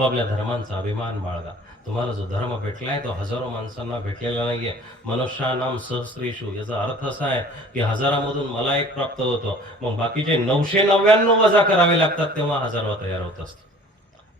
आपापल्या धर्मांचा अभिमान बाळगा. तुम्हाला जो धर्म भेटलाय तो हजारो माणसांना भेटलेला नाहीये. मनुष्यानाम सहस्रेषु, याचा अर्थ असा आहे की हजारामधून मला एक प्राप्त होतो, मग बाकीचे 999 वजा करावे लागतात, तेव्हा हजारो तयार होत असतो.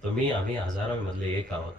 तुम्ही आम्ही हजारामधले एक आहोत.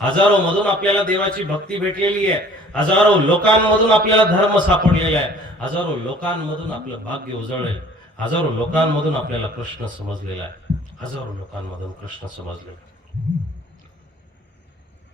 हजारो मधून आपल्याला देवाची भक्ती भेटलेली आहे. हजारो लोकांमधून आपल्याला धर्म सापडलेला आहे. हजारो लोकांमधून आपलं भाग्य उजळलेलं. हजारो लोकांमधून आपल्याला कृष्ण समजलेला आहे. हजारो लोकांमधून कृष्ण समजलेला.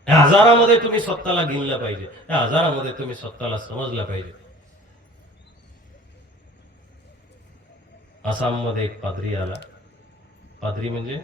या हजारामध्ये तुम्ही स्वतःला गिनलं पाहिजे. या हजारामध्ये तुम्ही स्वतःला समजलं पाहिजे. आसाममध्ये एक पाद्री आला. पाद्री म्हणजे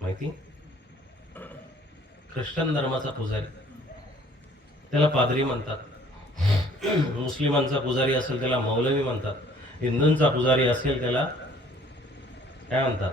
माहिती? ख्रिश्चन धर्माचा पुजारी, त्याला पाद्री म्हणतात. मुस्लिमांचा पुजारी असेल त्याला मौलवी म्हणतात. हिंदूंचा पुजारी असेल त्याला काय म्हणतात?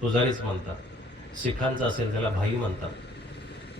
पुजारीच म्हणतात. सिखांचा असेल त्याला भाई म्हणतात.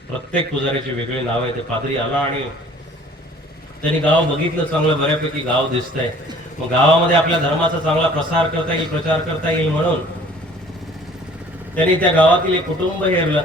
प्रत्येक पुजारीची वेगळी नाव आहे. ते पाद्री आला आणि त्यांनी गाव बघितलं, चांगलं बऱ्यापैकी गाव दिसतंय. मग गावामध्ये आपल्या धर्माचा चांगला प्रसार करता येईल, प्रचार करता येईल म्हणून त्यांनी त्या गावातील एक कुटुंब हेरलं.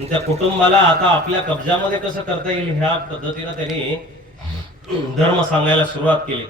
त्या कुटुंबाला आता आपल्या कब्जामध्ये कसं करता येईल ह्या पद्धतीनं त्यांनी धर्म सांगायला सुरुवात केली.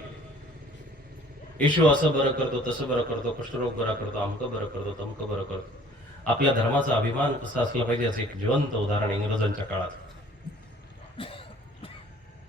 येशू असं बरं करतो, तसं बरं करतो, कुष्ठरोग बरं करतो, अमकं बरं करतो, तमकं बरं करतो. आपल्या धर्माचा अभिमान कसा असला पाहिजे असं एक जिवंत उदाहरण इंग्रजांच्या काळात.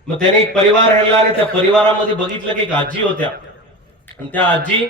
मग त्याने एक परिवार हेरला आणि त्या परिवारामध्ये बघितलं की एक आजी होत्या आणि त्या आजी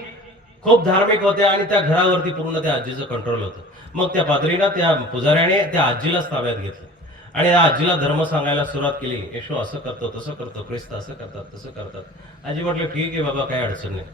खूप धार्मिक होत्या आणि त्या घरावरती पूर्ण त्या आजीचं कंट्रोल होतं. मग त्या पाद्रीनं, त्या पुजाऱ्याने त्या आजीलाच ताब्यात घेतलं आणि त्या आजीला धर्म सांगायला सुरुवात केली. येशू असं करतो, तसं करतो, ख्रिस्त असं करतात, तसं करतात. आजी म्हटलं ठीक आहे बाबा, काही अडचण नाही.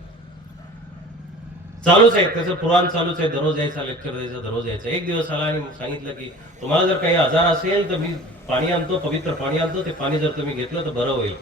चालूच आहे त्याचं पुराण, चालूच आहे. दररोज यायचा, लेक्चर द्यायचं, दररोज यायचं. एक दिवस आला आणि सांगितलं की तुम्हाला जर काही आजार असेल तर मी पाणी आणतो, पवित्र पाणी आणतो, ते पाणी जर तुम्ही घेतलं तर बरं होईल.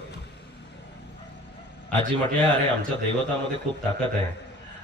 आजी म्हटल्या अरे आमच्या दैवतामध्ये खूप ताकद आहे.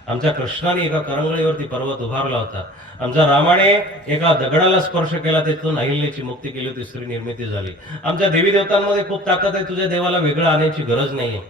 आमच्या कृष्णाने एका करंगळीवरती पर्वत उभारला होता. आमच्या रामाने एका दगडाला स्पर्श केला, तिथून अहिल्याची मुक्ती केली होती, स्त्री निर्मिती झाली. आमच्या देवी देवतांमध्ये खूप ताकद आहे, तुझ्या देवाला वेगळं आणायची गरज नाहीये.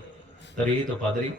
तरीही तो पाद्री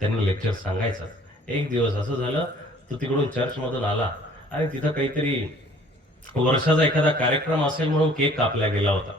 त्यांना लेक्चर सांगायचा. एक दिवस असं झालं, तो तिकडून चर्चमधून आला आणि तिथं काहीतरी वर्षाचा एखादा कार्यक्रम असेल म्हणून केक कापला गेला होता.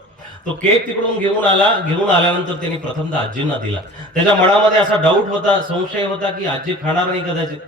तो केक तिकडून घेऊन आल्यानंतर त्यांनी प्रथमतः आजींना दिला. त्याच्या मनामध्ये असा डाऊट होता, संशय होता की आजी खाणार नाही कदाचित.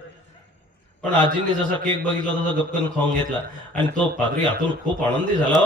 पण आजींनी जसा केक बघितला तसा गपकन खाऊन घेतला आणि तो पाद्री आतून खूप आनंदी झाला,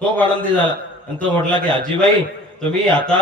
खूप आनंदी झाला. आणि तो म्हटला की आजीबाई, तुम्ही आता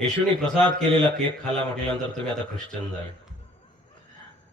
येशूने प्रसाद केलेला केक खाला म्हटल्यानंतर तुम्ही आता ख्रिश्चन झाले.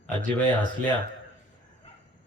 आजीबाई हसल्या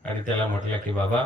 आणि त्याला म्हटल्या की बाबा,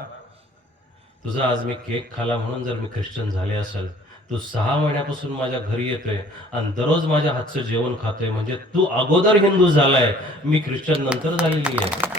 तुझा आज मी केक खाला म्हणून जर मी ख्रिश्चन झाले असेल, तू 6 महिन्यापासून माझ्या घरी येतोय आणि दररोज माझ्या हातचं जेवण खातोय, म्हणजे तू अगोदर हिंदू झालाय, मी ख्रिश्चन नंतर झालेली आहे.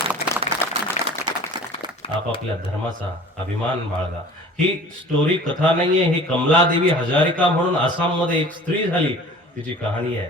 आपापल्या धर्माचा अभिमान बाळगा. ही स्टोरी कथा नाहीये, ही कमलादेवी हजारिका म्हणून आसाममध्ये एक स्त्री झाली, तिची कहाणी आहे.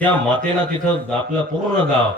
त्या मातेनं तिथं आपलं पूर्ण गाव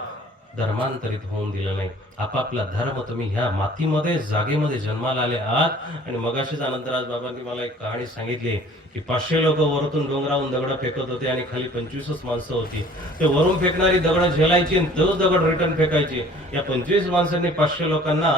धर्मांतरित होऊन दिलं नाही. आपापला धर्म, तुम्ही ह्या मातीमध्ये जागेमध्ये जन्माला आले आहात. आणि मगाशीच अनंतराज बाबांनी मला एक कहाणी सांगितली की 500 लोक वरतून डोंगरावरून दगड फेकत होते आणि खाली 25च माणसं होती. ते वरून फेकणारी दगड झेलायची आणि तोच दगड रिटर्न फेकायची. या 25 माणसांनी 500 लोकांना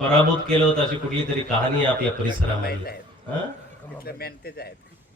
पराभूत केलं होतं, अशी कुठली तरी कहाणी आहे आपल्या परिसरामध्ये.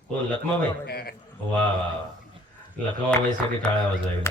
कोण? लखमाबाई? वा, लखमाबाईसाठी टाळ्या वाजवायला.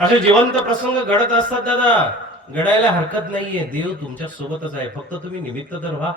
असे जिवंत प्रसंग घडत असतात दादा, घडायला हरकत नाहीये. देव तुमच्या सोबतच आहे, फक्त तुम्ही निमित्त तर व्हा.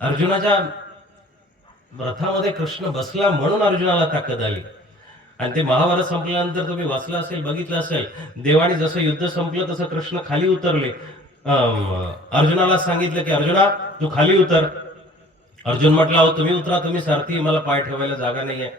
अर्जुनाच्या रथामध्ये कृष्ण बसला म्हणून अर्जुनाला ताकद आली. आणि ते महाभारत संपल्यानंतर तुम्ही वाचलं असेल, बघितलं असेल, देवाने जसं युद्ध संपलं तसं कृष्ण खाली उतरले. अर्जुनाला सांगितलं की अर्जुना तू खाली उतर. अर्जुन म्हटला हो तुम्ही उतरा, तुम्ही सारथी, मला पाय ठेवायला जागा नाहीये.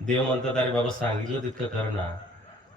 देव म्हणतात अरे बाबा सांगितलं तितकं कर ना.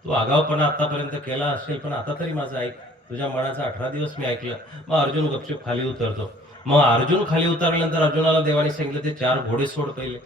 तू आगावपणा आतापर्यंत केला असेल, पण आता तरी माझं ऐक. तुझ्या मनाचा 18 दिवस मी ऐकलं. मग अर्जुन गपचूप खाली उतरतो. मग अर्जुन खाली उतरल्यानंतर अर्जुनाला देवाने सांगितलं ते 4 घोडे सोड. पहिले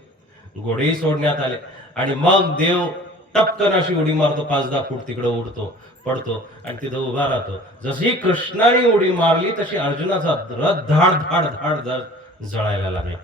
घोडेही सोडण्यात आले आणि मग देव टपकन अशी उडी मारतो, 5-10 फूट तिकडे उडतो, पडतो आणि तिथं उभा राहतो. जशी कृष्णाने उडी मारली तशी अर्जुनाचा रथ धाड धाड धाड जळायला लागला.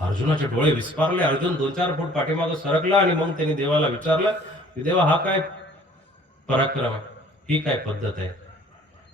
अर्जुनाचे डोळे विस्पारले. अर्जुन 2-4 फूट पाठीमागं सरकला आणि मग त्यांनी देवाला विचारलं की देवा हा काय पराक्रम, ही काय पद्धत आहे?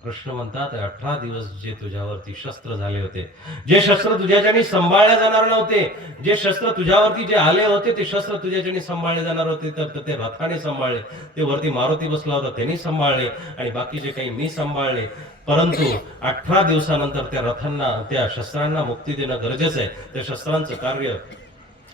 कृष्ण म्हणतात 18 दिवस जे तुझ्यावरती शस्त्र झाले होते, जे शस्त्र तुझ्याच्यानी सांभाळले जाणार नव्हते, जे शस्त्र तुझ्यावरती जे आले होते ते शस्त्र तुझ्याच्यानी सांभाळले जाणार होते, तर ते रथाने सांभाळले, ते वरती मारुती बसला होता त्यांनी सांभाळले, आणि बाकीचे काही मी सांभाळले. परंतु 18 दिवसानंतर त्या रथांना, त्या शस्त्रांना मुक्ती देणं गरजेचं आहे. त्या शस्त्रांचं कार्य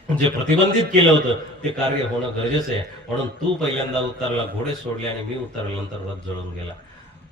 जे प्रतिबंधित केलं होतं ते कार्य होणं गरजेचं आहे. म्हणून तू पहिल्यांदा उतरला, घोडे सोडले, आणि मी उतरल्यानंतर रथ जळून गेला.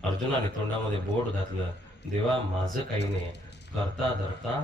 अर्जुनाने तोंडामध्ये बोट घातलं, देवा माझं काही नाही, करता धरता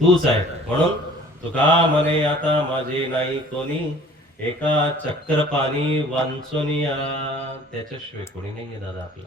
तूच आहे. म्हणून तुका म्हणे आता माझे नाही कोणी, एका चक्र पाणी वांचोनिया. त्याच्याशिवाय कोणी नाहीये दादा आपलं,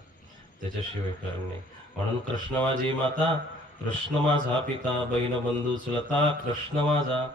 त्याच्याशिवाय करण नाही. म्हणून कृष्ण माझी माता, कृष्ण माझा पिता, बहीण बंधू चुलता, कृष्ण माझा,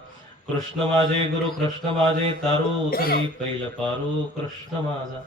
कृष्ण माझे गुरु, कृष्ण माझे तारू, उतरी पैल पारू, कृष्ण माझा.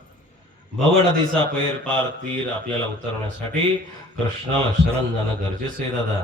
भव नदीचा पैर पार तीर आपल्याला उतरवण्यासाठी कृष्णाला शरण जाणं गरजेचं आहे दादा.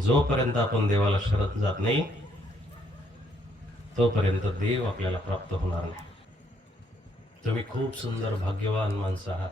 जोपर्यंत आपण देवाला शरण जात नाही तोपर्यंत देव आपल्याला प्राप्त होणार नाही. तुम्ही खूप सुंदर भाग्यवान माणसं आहात.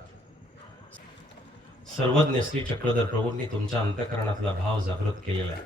सर्वज्ञ श्री चक्रधर प्रभूंनी तुमच्या अंतःकरणातला भाव जागृत केलेला आहे.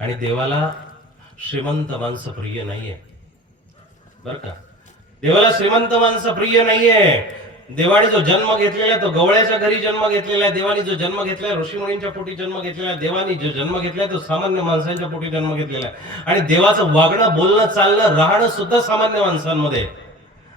आणि देवाला श्रीमंत माणसं प्रिय नाहीये बर का. देवाला श्रीमंत माणसं प्रिय नाहीये. देवाने जो जन्म घेतलेला तो गवळ्याच्या घरी जन्म घेतलेला आहे. देवाने जो जन्म घेतलाय ऋषीमुनींच्या पोटी जन्म घेतलेला आहे. देवाने जो जन्म घेतलाय तो सामान्य माणसांच्या पोटी जन्म घेतलेला आहे. आणि देवाचं वागणं, बोलणं, चालणं, राहणं सुद्धा सामान्य माणसांमध्ये.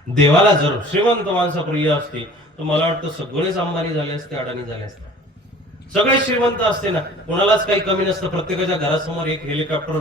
देवाला जर श्रीमंत माणसं प्रिय असती तर मला वाटतं सगळेच अंबानी झाले असते, अडाणी झाले असते, सगळे श्रीमंत असते ना. कोणालाच काही कमी नसतं. प्रत्येकाच्या घरासमोर एक हेलिकॉप्टर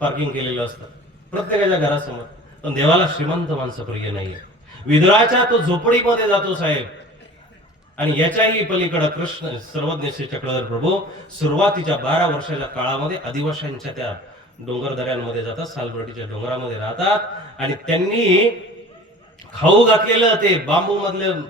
पार्किंग केलेलं असतं, प्रत्येकाच्या घरासमोर. पण देवाला श्रीमंत माणसं प्रिय नाहीये. विदुराच्या तो झोपडीमध्ये जातो साहेब. आणि याच्याही पलीकडे कृष्ण सर्वज्ञ श्री चक्रधर प्रभू सुरुवातीच्या 12 वर्षाच्या काळामध्ये आदिवासींच्या त्या डोंगरदऱ्यांमध्ये जातात, सालबर्डीच्या डोंगरामध्ये राहतात. आणि त्यांनी खाऊ घातलेलं ते बांबू मधलं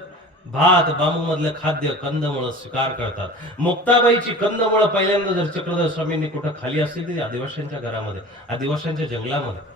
भात, बांबू मधलं खाद्य, कंदमुळं स्वीकार करतात. मुक्ताबाईची कंदमुळं पहिल्यांदा जर चक्रधर स्वामींनी कुठं खाली असतील ती आदिवासींच्या घरामध्ये, आदिवासींच्या जंगलामध्ये.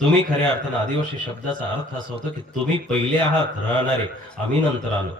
तुम्ही खऱ्या अर्थानं आदिवासी शब्दाचा अर्थ असा होतो की तुम्ही पहिले आहात राहणारे, आम्ही नंतर आलो.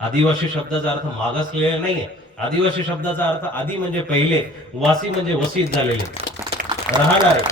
आदिवासी शब्दाचा अर्थ मागासलेला नाहीये. आदिवासी शब्दाचा अर्थ आदी म्हणजे पहिले, वासी म्हणजे वसीत झालेले, राहणारे.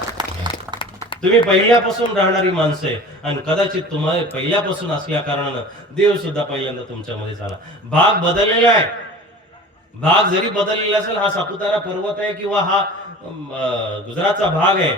तुम्ही पहिल्यापासून राहणारी माणसं आहे. आणि कदाचित तुम्हाला पहिल्यापासून असल्या कारणानं देव सुद्धा पहिल्यांदा तुमच्यामध्ये झाला. भाग बदललेला आहे. भाग जरी बदललेला असेल, हा सापुतारा पर्वत आहे किंवा हा गुजरातचा भाग आहे,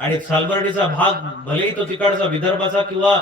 आणि सालबर्डीचा भाग भलेही तो तिकडचा विदर्भाचा किंवा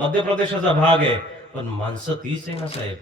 मध्य प्रदेशाचा भाग आहे, पण माणसं तीच आहे ना साहेब.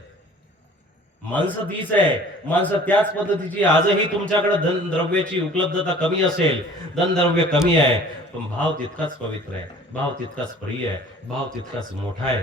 माणसं तीच आहे. माणसं त्याच पद्धतीची. आजही तुमच्याकडे धन द्रव्याची उपलब्धता कमी असेल, धनद्रव्य कमी आहे, पण भाव तितकाच पवित्र आहे, भाव तितकाच प्रिय आहे, भाव तितकाच मोठा आहे.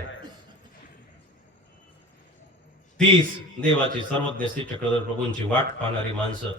तीच देवाची सर्वज्ञ श्री चक्रधर प्रभूंची वाट पाहणारी माणसं.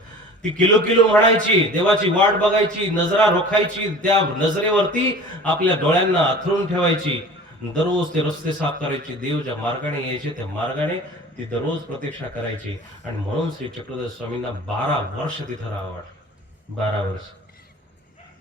ती किलो किलो म्हणायची, देवाची वाट बघायची, नजरा रोखायची, त्या नजरेवरती आपल्या डोळ्यांना आथरून ठेवायची. दररोज ते रस्ते साफ करायची, देव ज्या मार्गाने यायचे त्या मार्गाने ती दररोज प्रतीक्षा करायची. आणि म्हणून श्री चक्रधर स्वामींना 12 वर्ष तिथं राहावं वाटलं. 12 वर्ष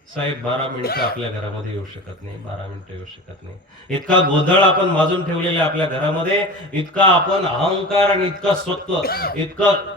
साहेब. 12 मिनिटं आपल्या घरामध्ये येऊ शकत नाही, 12 मिनिटं येऊ शकत नाही. इतका गोंधळ आपण माजून ठेवलेला आपल्या घरामध्ये, इतका आपण अहंकार आणि इतका स्वत्व, इतकं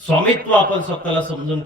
स्वामित्व आपण स्वतःला समजून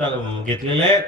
घेतलेलं आहे,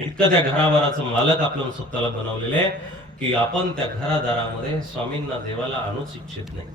इतकं त्या घराभराचं मालक आपण स्वतःला बनवलेलं आहे की आपण त्या घरादारामध्ये स्वामींना, देवाला आणूच इच्छित नाही.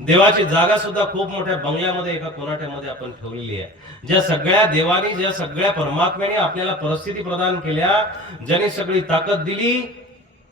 देवाची जागा सुद्धा खूप मोठ्या बंगल्यामध्ये, एका कोनाट्यामध्ये आपण ठेवलेली आहे. ज्या सगळ्या देवानी, ज्या सगळ्या परमात्म्याने आपल्याला परिस्थिती प्रदान केल्या, ज्यांनी सगळी ताकद दिली,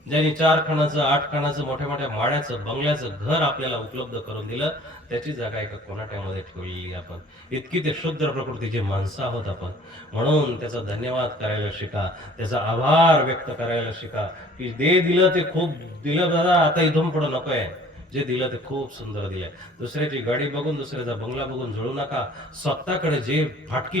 ज्यांनी 4 खानाचं 8 खानाचं मोठ्या मोठ्या माळ्याचं बंगल्याचं घर आपल्याला उपलब्ध करून दिलं, त्याची जागा एका कोनाट्यामध्ये ठेवलेली आपण. इतकी ते शुद्ध प्रकृतीची माणसं आहोत आपण. म्हणून त्याचा धन्यवाद करायला शिका, त्याचा आभार व्यक्त करायला शिका की जे दिलं ते खूप दिलं दादा, आता इथून पुढे नको आहे. जे दिलं ते खूप सुंदर दिलंय. दुसऱ्याची गाडी बघून, दुसऱ्याचा बंगला बघून जळू नका. स्वतःकडे जे फाटकी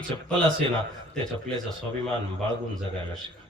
चप्पल असे ना, त्या चपलेचा स्वाभिमान बाळगून जगायला शिका.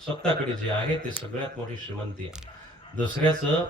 स्वतःकडे जे आहे ते सगळ्यात मोठी श्रीमंती आहे. दुसऱ्याचं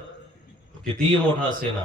कितीही मोठं असे ना,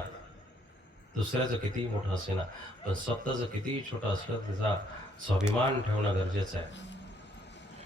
दुसऱ्याचं कितीही मोठं असे ना, पण स्वतःचं कितीही छोटं असलं त्याचा स्वाभिमान ठेवणं गरजेचं आहे.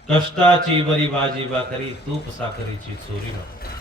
कष्टाची बरी भाजी भाकरी, तूप साखरीची चोरी नको.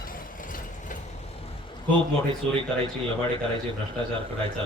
खूप मोठी चोरी करायची, लबाडी करायची, भ्रष्टाचार करायचा,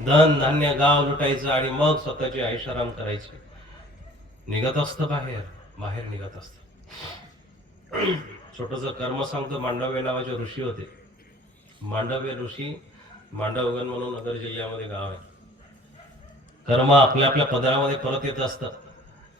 धन धान्य गाव लुटायचं आणि मग स्वतःची ऐशाराम करायची. निघत असतं बाहेर, बाहेर निघत असतं. छोटस कर्म सांगतो. मांडव्य नावाचे ऋषी होते. मांडव्य ऋषी, मांडवगण म्हणून नगर जिल्ह्यामध्ये गाव आहे. कर्म आपल्या आपल्या पदरामध्ये परत येत असतं.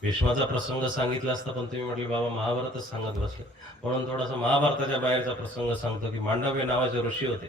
भीष्माचा प्रसंग सांगितला असता, पण तुम्ही म्हटले बाबा महाभारतच सांगत बसले, म्हणून थोडासा महाभारताच्या बाहेरचा प्रसंग सांगतो. की मांडव्य नावाचे ऋषी होते.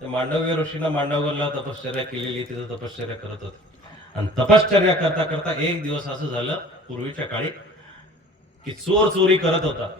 तर मांडव्य ऋषीनं मांडवगणला तपश्चर्या केलेली, तिथं तपश्चर्या करत होते. आणि तपश्चर्या करता करता एक दिवस असं झालं पूर्वीच्या काळी, की चोर चोरी करत होता.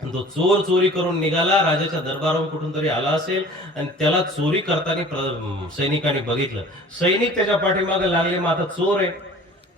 आणि तो चोर चोरी करून निघाला, राजाच्या दरबारावर कुठून तरी आला असेल, आणि त्याला चोरी करताना सैनिकांनी बघितलं. सैनिक त्याच्या पाठीमागे लागले. मग आता चोर आहे,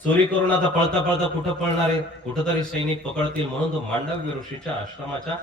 चोरी करून आता पळता पळता कुठं पळणार आहे, कुठंतरी सैनिक पकडतील, म्हणून तो मांडव्य ऋषीच्या आश्रमाच्या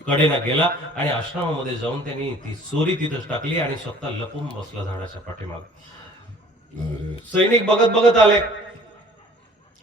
कडेला गेला आणि आश्रमामध्ये जाऊन त्यांनी ती चोरी तिथंच टाकली आणि स्वतः लपून बसला झाडाच्या पाठीमागे. सैनिक बघत बघत आले.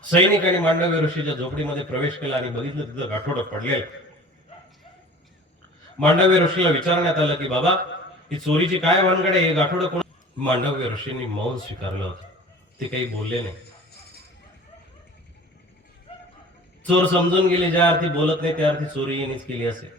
सैनिकांनी मांडव्य ऋषीच्या झोपडीमध्ये प्रवेश केला आणि बघितलं तिथं गाठोडं पडलेलं. मांडव्य ऋषीला विचारण्यात आलं की बाबा, ही चोरीची काय भानगड आहे, हे गाठोडं कोण? मांडव्य ऋषींनी मौन स्वीकारलं होतं. ते काही बोलले नाही. चोर समजून गेले, ज्या अर्थी बोलत नाही त्या अर्थी चोरी यांनीच केली असेल.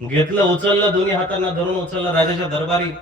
घेतलं, उचललं, दोन्ही हातांना धरून उचललं, राजाच्या दरबारी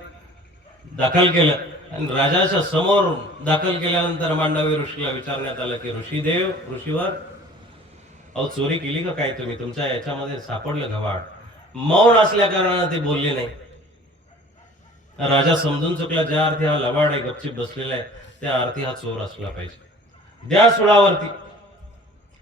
दाखल केलं. आणि राजाच्या समोर दाखल केल्यानंतर मांडव्य ऋषीला विचारण्यात आलं की ऋषीदेव, ऋषीवर, अहो चोरी केली का काय तुम्ही, तुमच्या याच्यामध्ये सापडलं गवाड? मौन असल्या कारणाने ते बोलले नाही. राजा समजून चुकला, ज्या अर्थी हा लबाड आहे, गपचीप बसलेला आहे, त्या अर्थी हा चोर असला पाहिजे. द्या सुळावरती.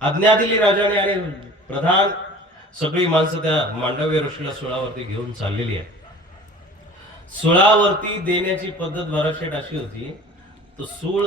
आज्ञा दिली राजाने आणि प्रधान सगळी माणसं त्या मांडव्य ऋषीला सुळावरती घेऊन चाललेली आहे. सुळावरती देण्याची पद्धत भरशेट अशी होती. तो सूळ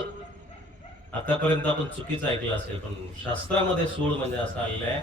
आतापर्यंत आपण चुकीचं ऐकलं असेल, पण शास्त्रामध्ये सूळ म्हणजे असं आलेलं आहे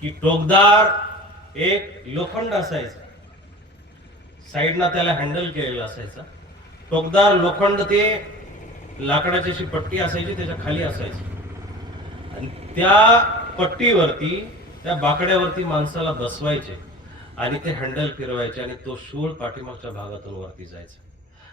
की टोकदार एक लोखंड असायचं, साईडना त्याला हँडल केलेलं असायचं. टोकदार लोखंड, ते लाकडाची अशी पट्टी असायची, त्याच्या खाली असायची. आणि त्या पट्टीवरती, त्या बाकड्यावरती माणसाला बसवायचे आणि ते हँडल फिरवायचे आणि तो शूळ पाठीमागच्या भागातून वरती जायचा.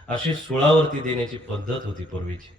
अशी सुळावरती देण्याची पद्धत होती पूर्वीची.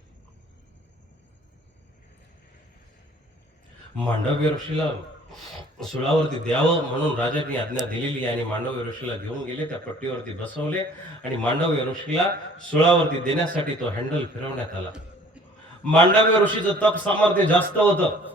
मांडव्य ऋषीला सुळावरती द्यावं म्हणून राजांनी आज्ञा दिलेली आणि मांडव्य ऋषीला घेऊन गेले, त्या पट्टीवरती बसवले आणि मांडव्य ऋषीला सुळावरती देण्यासाठी तो हँडल फिरवण्यात आला. मांडव्य ऋषीचं तप सामर्थ्य जास्त होतं,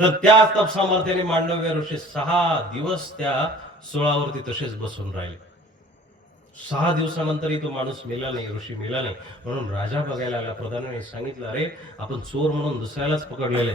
तर त्या तप सामर्थ्याने मांडव्य ऋषी 6 दिवस त्या सुळावरती तसेच बसून राहिले. 6 दिवसानंतरही तो माणूस मेला नाही, ऋषी मेला नाही. म्हणून राजा बघायला आला. प्रधानाने सांगितलं, अरे आपण चोर म्हणून दुसऱ्यालाच पकडलेले,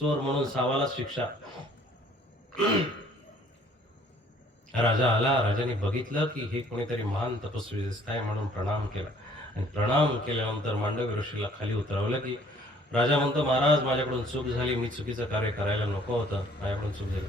चोर म्हणून सावालाच शिक्षा. राजा आला. राजाने बघितलं की हे कोणीतरी महान तपस्वी दिसत आहे, म्हणून प्रणाम केला. आणि प्रणाम केल्यानंतर मांडव्य ऋषीला खाली उतरवलं. की राजा म्हणतो, महाराज माझ्याकडून चूक झाली, मी चुकीचं कार्य करायला नको होतं, माझ्याकडून चूक झाली.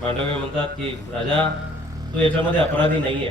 मांडव्य म्हणतात की राजा, तू याच्यामध्ये अपराधी नाहीये,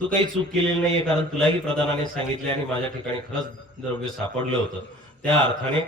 तू काही चूक केलेली नाहीये, कारण तुलाही प्रधानाने सांगितले आणि माझ्या ठिकाणी खरंच द्रव्य सापडलं होतं, त्या अर्थाने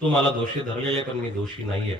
तू मला दोषी धरलेले, पण मी दोषी नाहीये.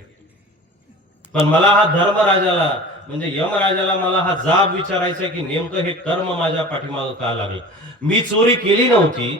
पण मला हा धर्मराजाला म्हणजे यमराजाला मला हा जाब विचारायचा की नेमकं हे कर्म माझ्या पाठीमागं का लागलं. मी चोरी केली नव्हती,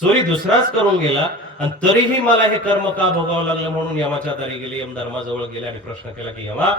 चोरी दुसराच करून गेला, आणि तरीही मला हे कर्म का भोगावं लागलं. म्हणून यमाच्या दारी गेले, यमधर्माजवळ गेले आणि प्रश्न केला की यमा,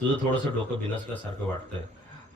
तुझं थोडंसं डोकं बिनसल्यासारखं वाटतंय,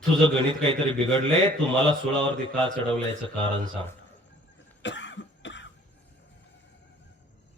तुझं गणित काहीतरी बिघडलंय, तू मला सुळावरती का चढवलं याचं कारण सांग.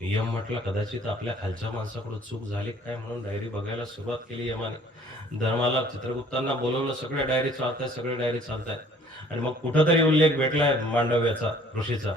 यम म्हटलं, कदाचित आपल्या खालच्या माणसाकडून चूक झाली काय, म्हणून डायरी बघायला सुरुवात केली यमाने. धर्माला चित्रगुप्तांना बोलवलं, सगळ्या डायरी चालतायत, सगळे डायरी चालतायत. आणि मग कुठंतरी उल्लेख भेटलाय मांडव्याचा, ऋषीचा.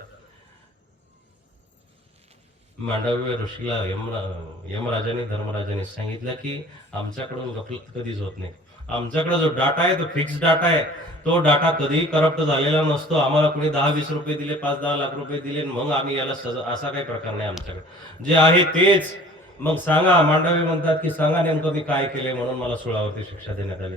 मांडव्य ऋषीला यमराजाने धर्मराजाने सांगितलं की आमच्याकडून गफलत कधीच होत नाही, आमच्याकडे जो डाटा आहे तो फिक्स डाटा आहे, तो डाटा कधीही करप्ट झालेला नसतो. आम्हाला कोणी 10-20 रुपये दिले, 5-10 लाख रुपये दिले, मग आम्ही याला असा काही प्रकार नाही आमच्याकडे, जे आहे तेच. मग सांगा. मांडव्य म्हणतात की सांगा नेमकं मी काय केले म्हणून मला सुळावरती शिक्षा देण्यात आली.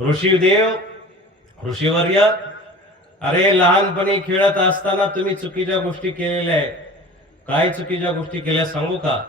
ऋषीदेव, ऋषीवर्य, अरे लहानपणी खेळत असताना तुम्ही चुकीच्या गोष्टी केलेल्या आहे. काय चुकीच्या गोष्टी केल्या सांगू का?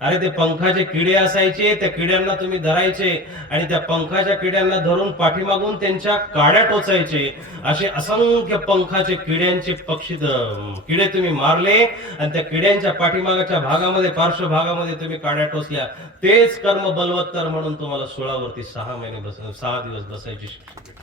अरे ते पंखाचे किडे असायचे, त्या किड्यांना तुम्ही धरायचे आणि त्या पंखाच्या किड्यांना धरून पाठीमागून त्यांच्या काड्या टोचायचे. असे असंख्य पंखाचे किड्यांचे किडे तुम्ही मारले आणि त्या किड्यांच्या पाठीमागाच्या भागामध्ये, पार्श्वभागामध्ये तुम्ही काड्या टोचल्या. तेच कर्म बलवत्तर म्हणून तुम्हाला सोळावरती 6 दिवस बसायची शिक्षा भेटली.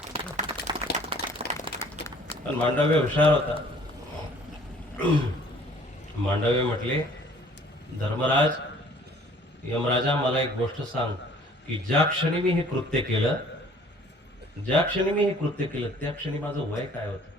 पण मांडव्य हुशार होता. मांडव्य म्हटले, धर्मराज, यमराजा, मला एक गोष्ट सांग की ज्या क्षणी मी हे कृत्य केलं त्या क्षणी माझं वय काय होतं?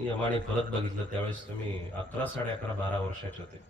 यमाने परत बघितलं, त्यावेळेस तुम्ही 11, 11.5, 12 वर्षाचे होते.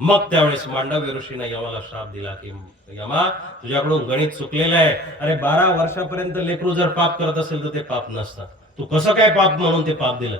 मग त्यावेळेस मांडव्य ऋषीने यमाला श्राप दिला की यमा, तुझ्याकडून गणित चुकलेलं आहे. अरे 12 वर्षापर्यंत लेकरू जर पाप करत असेल तर ते पाप नसतं, तू कसं काय पाप म्हणून ते पाप दिलं?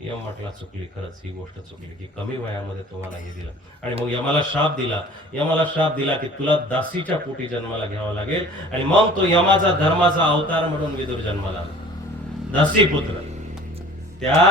यम म्हटला, चुकली, खरंच ही गोष्ट चुकली की कमी वयामध्ये तुम्हाला हे दिलं. आणि मग यमाला श्राप दिला की तुला दासीच्या पोटी जन्माला घ्यावा लागेल. आणि मग तो यमाचा धर्माचा अवतार म्हणून विदुर जन्माला आला, दासी पुत्र. त्या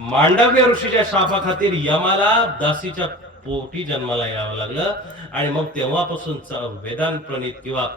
मांडव्य ऋषीच्या शापाखातीर यमाला दासीच्या पोटी जन्माला यावं लागलं. आणि मग तेव्हापासून वेदांत प्रणित किंवा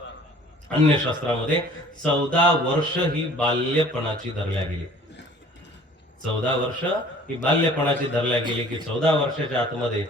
अन्य शास्त्रामध्ये 14 वर्ष ही बाल्यपणाची धरल्या गेली. 14 वर्ष ही बाल्यपणाची धरल्या गेली की 14 वर्षाच्या आतमध्ये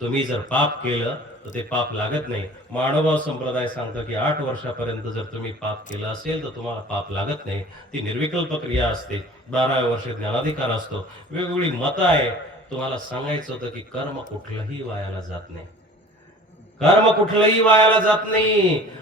तुम्ही जर पाप केलं तर ते पाप लागत नाही. मानवभाव संप्रदाय सांगतो की 8 वर्षापर्यंत जर तुम्ही पाप केलं असेल तर तुम्हाला पाप लागत नाही. ती निर्विकल्प क्रिया असते. 12व्या वर्षी ज्ञानाधिकार असतो. वेगवेगळी मतं आहे. तुम्हाला सांगायचं होतं की कर्म कुठलंही वायाला जात नाही.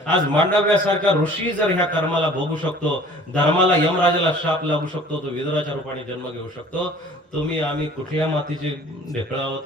आज मांडव्यासारखा ऋषी जर ह्या कर्माला भोगू शकतो, धर्माला, यमराजाला शाप लागू शकतो, तो विदुराच्या रूपाने जन्म घेऊ शकतो, तुम्ही आम्ही कुठल्या मातीचे ढेकळं आहोत?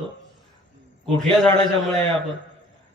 कुठल्या झाडाच्या मुळे आहे आपण?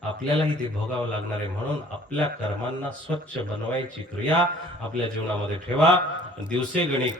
आपल्यालाही ते भोगावं लागणार आहे. म्हणून आपल्या कर्मांना स्वच्छ बनवायची क्रिया आपल्या जीवनामध्ये ठेवा. दिवसेगणिक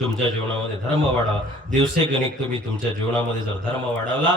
तुमच्या जीवनामध्ये धर्म वाढवा. दिवसेगणिक तुम्ही तुमच्या जीवनामध्ये जर धर्म वाढवला,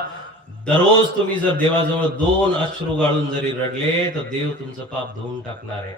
दररोज तुम्ही जर देवाजवळ 2 अश्रू गाळून जरी रडले तर देव तुमचं पाप धुवून टाकणार आहे.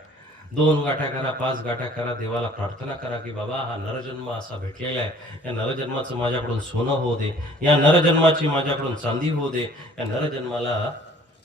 2 गाठ्या करा, 5 गाठ्या करा, देवाला प्रार्थना करा की बाबा, हा नरजन्म असा भेटलेला आहे, या नरजन्माचं माझ्याकडून सोनं होऊ दे, या नरजन्माची माझ्याकडून चांदी होऊ दे, या नरजन्माला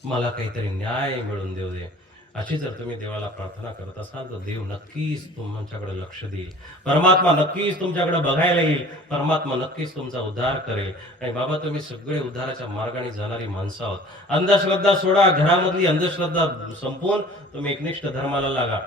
मला काहीतरी न्याय मिळून देऊ दे. अशी जर तुम्ही देवाला प्रार्थना करत असाल तर देव नक्कीच तुमच्याकडे लक्ष देईल. परमात्मा नक्कीच तुमच्याकडे बघायला येईल. परमात्मा नक्कीच तुमचा उद्धार करेल. आणि बाबा, तुम्ही सगळे उद्धाराच्या मार्गाने जाणारी माणसं आहोत. अंधश्रद्धा सोडा, घरामधली अंधश्रद्धा संपवून तुम्ही एकनिष्ठ धर्माला लागा.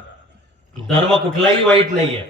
धर्म कुठलाही वाईट नाहीये,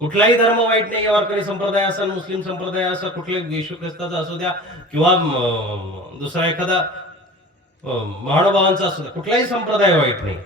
कुठलाही धर्म वाईट नाहीये. वारकरी संप्रदाय असेल, मुस्लिम संप्रदाय असेल, कुठले येशू ख्रिस्ताचा असू द्या किंवा दुसरा एखादा महानुभावांचा असू द्या, कुठलाही संप्रदाय वाईट नाही.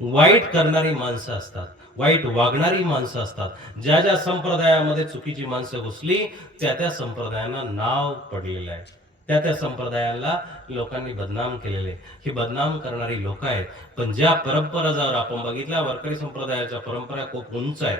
वाईट करणारी माणसं असतात, वाईट वागणारी माणसं असतात. ज्या ज्या संप्रदायामध्ये चुकीची माणसं घुसली त्या त्या संप्रदायांना नाव पडलेलं आहे, त्या त्या संप्रदायाला लोकांनी बदनाम केलेले. ही बदनाम करणारी लोक आहेत. पण ज्या परंपरा जर आपण बघितल्या, वारकरी संप्रदायाच्या परंपरा खूप उंच आहेत,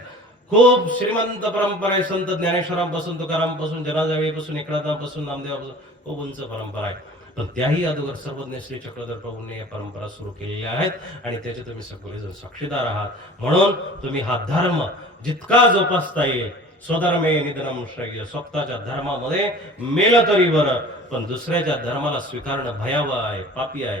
खूप श्रीमंत परंपरा आहे. संत ज्ञानेश्वरांपासून, तुकारामपासून, जनाजाळीपासून, एकनाथांपासून, नामदेवापासून खूप उंच परंपरा आहे. पण त्याही अगोदर सर्वज्ञ श्री चक्रधर प्रभूंनी या परंपरा सुरू केलेल्या आहेत आणि त्याचे तुम्ही सगळेजण साक्षीदार आहात. म्हणून तुम्ही हा धर्म जितका जोपासता येईल, स्वधर्मे निधनम श्रेय, स्वतःच्या धर्मामध्ये मेलं तरी बरं, पण दुसऱ्याच्या धर्माला स्वीकारणं भयावह आहे, पापी आहे.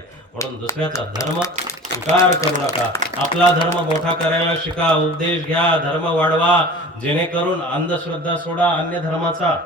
म्हणून दुसऱ्याचा धर्म स्वीकार करू नका. आपला धर्म मोठा करायला शिका, उपदेश घ्या, धर्म वाढवा, जेणेकरून अंधश्रद्धा सोडा, अन्य धर्माचा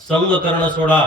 संग करणं सोडा.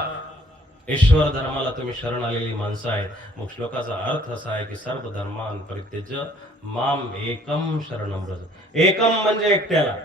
ईश्वर धर्माला तुम्ही शरण आलेली माणसं आहेत. मग श्लोकाचा अर्थ असा आहे की सर्व धर्मान परित्यज्य माम एकम शरणम व्रज. एकम म्हणजे एकट्याला,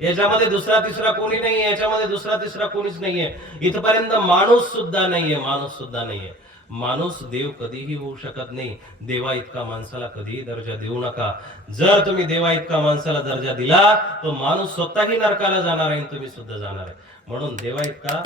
याच्यामध्ये दुसरा तिसरा कोणी नाहीये, याच्यामध्ये दुसरा तिसरा कोणीच नाहीये. इथपर्यंत माणूस सुद्धा नाहीये. माणूस देव कधीही होऊ शकत नाही. देवा इतका माणसाला कधीही दर्जा देऊ नका. जर तुम्ही देवा इतका माणसाला दर्जा दिला तो माणूस स्वतःही नरकाला जाणार आहे, तुम्ही सुद्धा जाणार आहे. म्हणून देवा इतका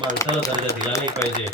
माणसाला दर्जा दिला नाही पाहिजे.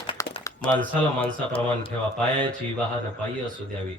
माणसाला माणसाप्रमाणे ठेवा. पायाची वाहन पायी असू द्यावी.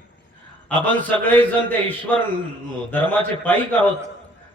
आपण सगळेजण त्या ईश्वर धर्माचे पायिक आहोत.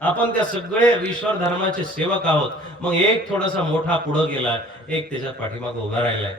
आपण त्या सगळे ईश्वर धर्माचे सेवक आहोत. मग एक थोडासा मोठा पुढे गेलाय, एक त्याच्या पाठीमागे उभा राहिलाय.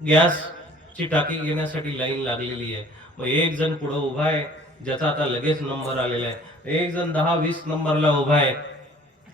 गॅसची टाकी घेण्यासाठी लाईन लागलेली आहे. मग एक जण पुढे उभा आहे ज्याचा आता लगेच नंबर आलेला आहे. एक जण 10-20 नंबरला उभा आहे.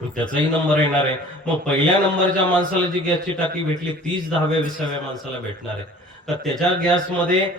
त्याचाही नंबर येणार आहे. मग पहिल्या नंबरच्या माणसाला जी गॅसची टाकी भेटली तीच 10व्या-20व्या माणसाला भेटणार आहे का? त्याच्या गॅसमध्ये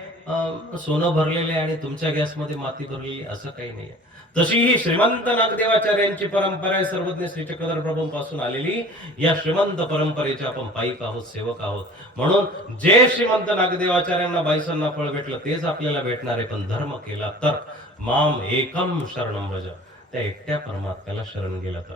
सोनं भरलेले आणि तुमच्या गॅसमध्ये माती भरलेली, असं काही नाहीये. तशी ही श्रीमंत नागदेवाचार्यांची परंपरा आहे, सर्वज्ञ श्री चक्रधर प्रभूंपासून आलेली. या श्रीमंत परंपरेचे आपण पाईक आहोत, सेवक आहोत. म्हणून जे श्रीमंत नागदेवाचार्यांना बाईसांना फळ भेटलं तेच आपल्याला भेटणार आहे. पण धर्म केला तर माम एकम शरणम व्रज, त्या एकट्या परमात्म्याला शरण गेला तर,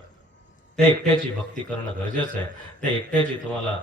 त्या एकट्याची भक्ती करणं गरजेचं आहे. त्या एकट्याची तुम्हाला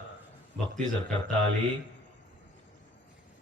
भक्ती जर करता आली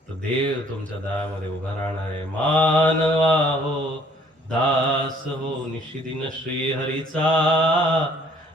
तर देव तुमच्या दारामध्ये उभा राहणार आहे. मानवा हो, दास हो निशिदिन श्री हरीचा,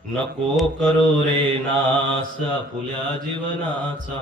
नको करू रे नास आपुल्या जीवनाचा.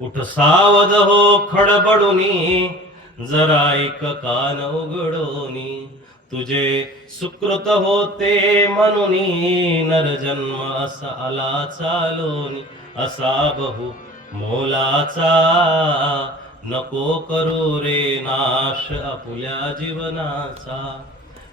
उठ सावध हो खडबडुनी, जरा एक कान उघडोनी, तुझे सुकृत होते म्हणूनी, नरजन्म असा आला चालोनी, असा बहु मोलाचा, नको करू रे नाश आपुल्या जीवनाचा.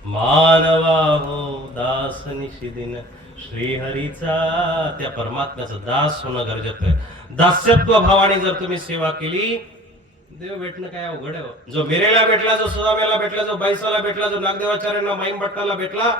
मानवा हो दास निशिदिन श्रीहरीचा, त्या परमात्म्याचा दास होणं गरजेचं आहे. दास्यत्व भावाने जर तुम्ही सेवा केली, देव भेटणं काय अवघड आहे हो. जो मिरेला भेटला, जो सुदामेला भेटला, जो बाईसाला भेटला, जो नागदेवाचार्यांना माईम भट्टाला भेटला,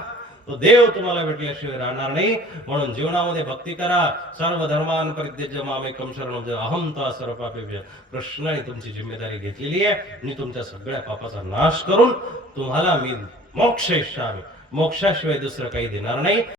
तो देव तुम्हाला भेटल्याशिवाय राहणार नाही. म्हणून जीवनामध्ये भक्ती करा. सर्व धर्मान परित्यज्य मामेकम शरणं, अहम ता सर्व पापेभ्य. कृष्णाने तुमची जिम्मेदारी घेतलेली आहे. मी तुमच्या सगळ्या पापाचा नाश करून तुम्हाला मी मोक्ष इच्छामी, मोक्षाशिवाय दुसरं काही देणार नाही.